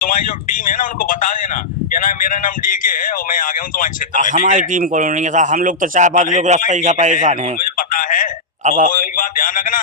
तुम्हारी जो टीम है ना उनको बता देना कि ना मेरा नाम डीके है और मैं आ गया हूँ तुम्हारे क्षेत्र में। हमारी टीम को नहीं है साहब, हम लोग तो 4-5 लोग रास्ता ही का परेशान है। मुझे पता है। अब वो एक बात ध्यान रखना,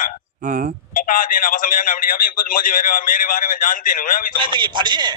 बता देना बस मेरा नाम अभी कुछ मुझे मेरे बारे में जानते नहीं ना अभी। तो ये फर्जी है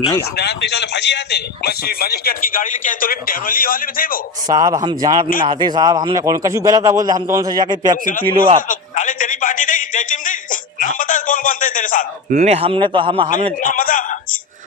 नहीं फर्जी आते मजिस्ट्रेट की गाड़ी लेके आए तो टेरोली वाले में थे वो साहब, हम जानत नहीं आते साहब, हमने कौन कछु गलत है बोल, हम तो उनसे जाके पेप्सी पी लो आप। अरे तेरी पार्टी थी, तेरी टीम थी, नाम बता कौन कौन थे तेरे साथ। नहीं हमने तो हमने नाम बता,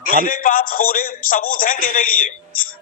मेरे पास पूरे सबूत हैं तेरे लिए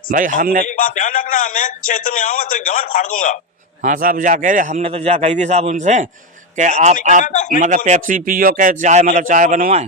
भाई। हमने एक बात ध्यान रखना, मैं क्षेत्र में आऊंगा तो गांड फाड़ दूंगा। हाँ साहब, जाके हमने तो जा कही थी साहब उनसे कि आप मतलब पेप्सी पियो के चाय मतलब चाय बनवाए,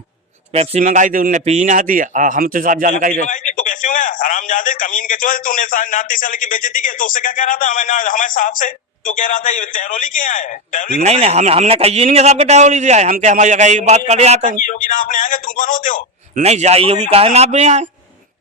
पेप्सी मंगाई थी उनने पी ना थी। हम तो साहब जानकारी दे तो कैसे होगा हरामजादे कमीन के चोर, तूने नाती साल की बेइज्जती की तो उससे क्या कह रहा था हमारे साहब से, तू कह रहा था ये टहरोली के आए हैं। नहीं हमने कही नहीं है साहब के टहरोली से आए, हम क्या हमारी जगह एक बात कर आता हूँ। योगी नाप ने आएंगे, तुम कौन होते हो? नहीं जाइए योगी काहे नाप में आए,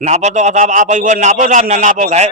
नापो तो साहब आप नापो साहब, ना नापो गए।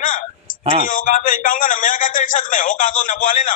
हाँ होगा तो एक कहूंगा ना, मैं क्या तेरे छत में होगा तो नपवा लेना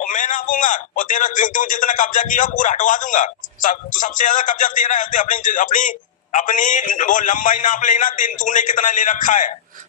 और मैं नापूंगा और तेरा तू जितना कब्जा किया पूरा हटवा दूंगा। सबसे ज्यादा कब्जा तेरा है, तो अपनी अपनी वो लंबाई नाप लेना, तूने कितना ले रखा है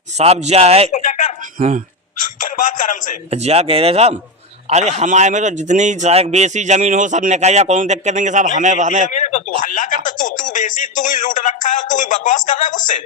साहब। जा है फिर बात कर हमसे, जा कह रहे साहब। अरे हमारे में तो जितनी बेसी जमीन हो सब निकाया कौन देख के देंगे साहब। हमें तो तू हल्ला करता, तू बेसी तू ही लूट रखा है, तू ही बकवास कर रहा है मुझसे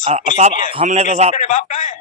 साहब। हमने तो साहब, बाप का है।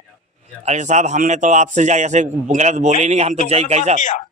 अरे साहब हमने तो आपसे जाए ऐसे गलत बोले नहीं, हम तो जय गए साहब।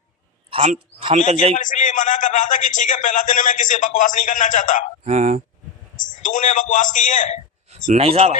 हम तो जय इसलिए मना कर रहा था कि ठीक है पहला दिन मैं किसी बकवास नहीं करना चाहता। तूने बकवास की है नहीं साहब,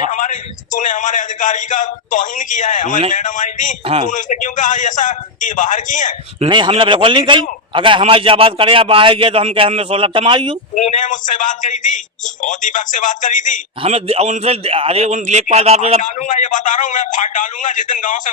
तूने हमारे अधिकारी का तौहीन किया है। हमारी मैडम आई थी, तूने उससे क्यों कहा ऐसा कि बाहर की है? नहीं हमने बिल्कुल नहीं कही, अगर हमारी जब बात करे बाहर गए तो हम क्या हमें 16 मारी हूँ। तूने मुझसे बात करी थी और दीपक से बात करी थी, हमें उनसे अरे उन लेखपाल डालूंगा, ये बता रहा हूँ मैं, फाड़ डालूंगा जिस दिन गाँव से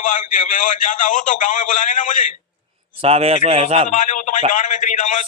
ज्यादा हो तो गाँव में बुला लेना मुझे साहब। ऐसा है साहब,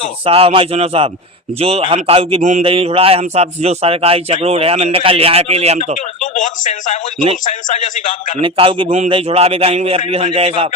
तो साहब हमारी सुनो साहब, जो हम कायू की भूमि नहीं छुड़ाए, हम सब जो सरकारी चक्रोड़ है हम निकल लिया के लिए। हम तो बहुत सेंसा है, मुझे सेंसा जैसी बात कर नहीं, कायू की भूमि नहीं छुड़ावे एप्लीकेशन जाए साहब।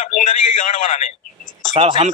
साहब हम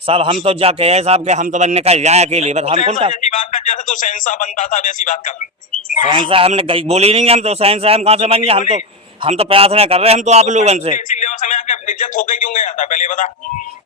साहब हम तो जा कहे साहब के हम तो बस निकल जाए अकेले, बस हम कौन सा जैसे तू सेंसा बनता था वैसी बात कर। सेंसा हमने बोली नहीं, हम तो सेंसा हम कहाँ से बन गए। हम तो प्रार्थना कर रहे हैं हम तो आप लोगों से। इज्जत होके क्यों गया था पहले बता।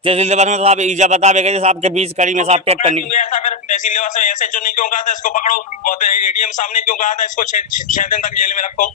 तहसील लेवल में साहब इज्जत बतावे गए साहब के 20 कड़ी में साहब टेप करनी। तहसील लेवल से ऐसे जो नहीं क्यों कहा था इसको पकड़ो और एडीएम सामने क्यों कहा था इसको 6 दिन तक जेल में रखो।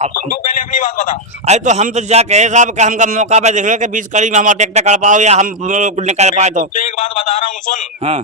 अब तू पहले अपनी बात बता। अरे तो हम तो जा कहे साहब का हमका मौका पे देख लो कि 20 कड़ी में हमारा टेक्टर कर पाओ या हम निकल पाए। तो एक बात बता रहा हूँ सुन, हाँ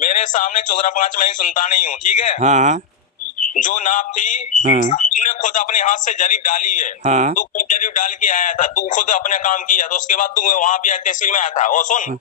मेरे सामने 14-5 में ही सुनता नहीं हूँ, ठीक है। हाँ जो नाप थी तूने खुद अपने हाथ से जरीब डाली है। तू खुद जरीब डाल के आया था, तू खुद अपने काम किया, तो उसके बाद तू वहाँ पे तहसील में आया था। और सुन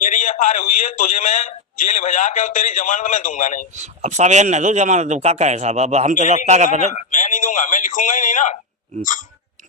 तेरी एफआईआर हुई है, तुझे मैं जेल भेजा के तेरी जमानत में दूंगा नहीं। अब साहब यार न दो जमानत, क्या है साहब, अब हम तो रखता का पता मैं नहीं दूंगा, मैं लिखूंगा ही नहीं ना।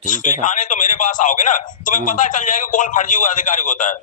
लिखाने तो मेरे पास आओगे ना, तुम्हें पता चल जाएगा कौन फर्जी हुआ अधिकारी होता है,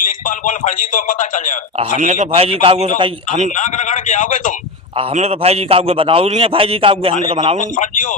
लेखपाल कौन फर्जी, तो पता चल जाएगा। हमने तो भाई जी कागज हम नाक रगड़ के आओगे तुम। हमने तो भाई जी कागज बताओ नहीं है, भाई जी कागज हमने तो बनाओ नहीं। फर्जी हो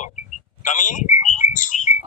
कमीन।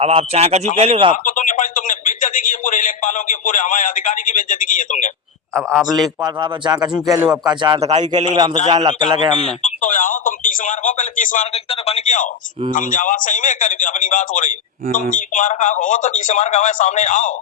अब आप चाहे कछु कह लो आपको, तुमने बेइज्जती की है पूरे लेखपालों की, पूरे हमारे अधिकारी की बेइज्जती की है तुमने। अब आप लेखपाल साहब चाहे कछु कह लो, आपका चाहे अधिकारी कह लो, हम तो चाहे लगते लगे हमने। तुम तो आओ, तुम 30 मार को पहले 30 मार की तरह बन के आओ। हम जावा सही में करके अपनी बात हो रही, तुम 30 मार का हो तो 30 मार का हमारे सामने आओ,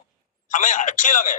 हमें अच्छी लगे।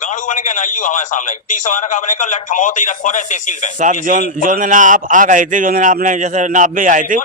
गाड़ू बन के नाइयो हमारे सामने 30 मार का बने कर लठमाओ ही रखो रहे तहसील पे। साहब जो ना आप आ गए थे, जो ना आपने जैसे नाप भी आए थे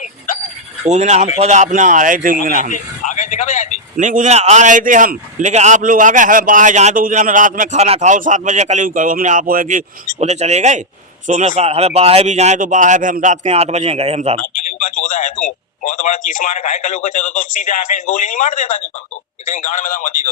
उस दिन हम खुद आप ना आ रहे थे, उस दिन हम आ गए थे, कब आए थे? नहीं उस दिन आ रहे थे हम, लेकिन आप लोग आ गए हमें बाहर जाए, तो उस दिन हमने रात में खाना खाओ 7 बजे कल कहो हमने आप हो कि उधर चले गए, सो हमें बाहर भी जाए तो बाहर पे हम रात के 8 बजे गए हम साहब। कलू का 14 है तू, बहुत बड़ा 30 मार खाए, कलू का 14 तो सीधे आके गोली नहीं मार देता दीपक को, इतनी गाड़ में दाम होती। तो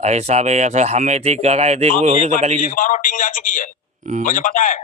अरे साहब ऐसे हमें थी देख वो होते तो गली एक बार और टीम जा चुकी है, मुझे पता है।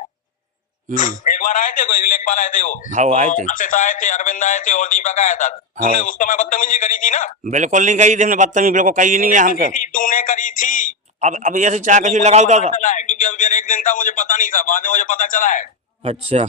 एक बार आए थे, कोई लेखपाल आए थे, वो आए थे, आए थे, अरविंद आए थे और दीपक आया था। तूने उस समय बदतमीजी करी थी ना? बिल्कुल नहीं कही थी हमने बदतमीजी, बिल्कुल कही नहीं है हमको। तूने करी थी। अब ऐसे चाह कहीं लगाओ था, क्योंकि अब एक दिन था मुझे पता नहीं था, बाद में मुझे पता चला है। अच्छा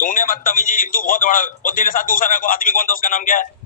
तूने बदतमीजी, तू बहुत बड़ा, और तेरे साथ दूसरा आदमी कौन था, उसका नाम क्या है?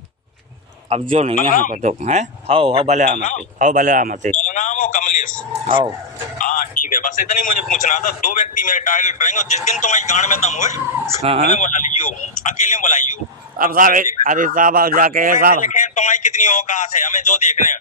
अब जो नहीं है पता है, हाउ बलराम, हाउ बलराम थे, नाम हो कमलेश। हाउ हाँ हाँ ठीक है, बस इतनी मुझे पूछना था। 2 व्यक्ति मेरे टारगेट करेंगे और जिस दिन तुम्हारी गांड में दम हो हाँ हमें बुला लियो, अकेले बुलाइयो। अब साहब अरे साहब अब जाके साहब देखें तुम्हारी कितनी औकात है, हमें जो देख रहे हैं।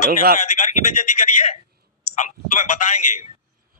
तुमने साहब अपने अधिकारी की बेइज्जती करी है, हम तुम्हें बताएंगे।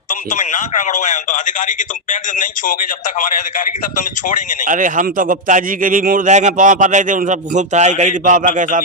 तुम्हें नाक रगड़ोगे, तो अधिकारी की तुम पैर नहीं छोड़ोगे जब तक हमारे अधिकारी की, तब तुम्हें छोड़ेंगे नहीं। अरे हम तो गुप्ता जी के भी मूड देंगे, पाँव पड़ रहे थे, उन सब खूब तराई करी थी पाँव पे के साहब।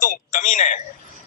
तू कमीन है,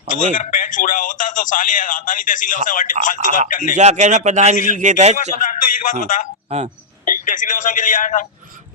तू अगर पैर छूड़ा होता तो साले आता नहीं तहसील से फालतू बात करने। जाके मैं प्रधान जी के तहत तो एक बात बता, हाँ तहसील के लिए आया था,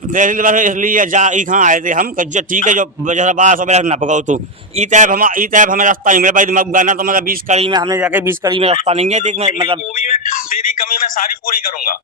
तहसील बस इसलिए जा कहाँ आए थे हम, जो ठीक है जो जैसा 1200 न पकाओ तू ई तैब हमें रास्ता नहीं मेरे भाई दिमाग गाना, तो मतलब 20 कड़ी में हमने जाके 20 कड़ी में रास्ता नहीं है, देख मतलब वो भी मैं तेरी कमी मैं सारी पूरी करूंगा।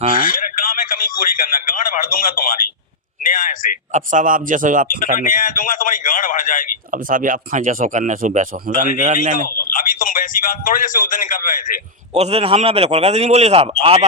हाँ मेरा काम है कमी पूरी करना, गांड भर दूंगा तुम्हारी न्याय से। अब सब आप जैसो आप करने, न्याय दूंगा तुम्हारी गांड भर जाएगी। अब सब आप खा जैसो करने सो बैसो अभी तुम वैसी बात करो जैसे उस दिन कर रहे थे। उस दिन हमने बिल्कुल कैसे नहीं बोले साहब, आप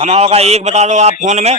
हमारा एक बता दो आप फोन में,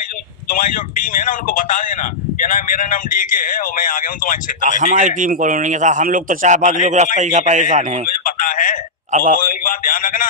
तुम्हारी जो टीम है ना उनको बता देना क्या ना, मेरा नाम डीके है और मैं आ गया हूँ तुम्हारे क्षेत्र में। हमारी टीम को नहीं है साहब, हम लोग तो 4-5 लोग रास्ता ही का परेशान है। मुझे पता है, अब एक बात ध्यान रखना,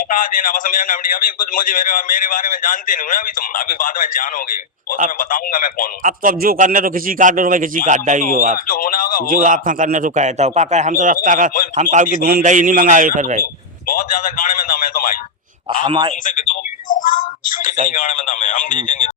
बता देना बस मेरा नाम डीके। अभी कुछ मुझे मेरे बारे में जानते नहीं हो ना अभी तुम, अभी बाद में जानोगे और तुम्हें बताऊंगा मैं कौन हूँ। अब तो अब जो करने तो किसी काट दो भाई, किसी काट डाई हो आप, जो होना होगा जो आपका करने तो कहता हो का हम तो रास्ता का हम काउ की घूम दही नहीं मंगाए फिर रहे। बहुत ज्यादा गाने में दम है तुम्हारी, हमारे कितनी गाने में दम है हम देखेंगे।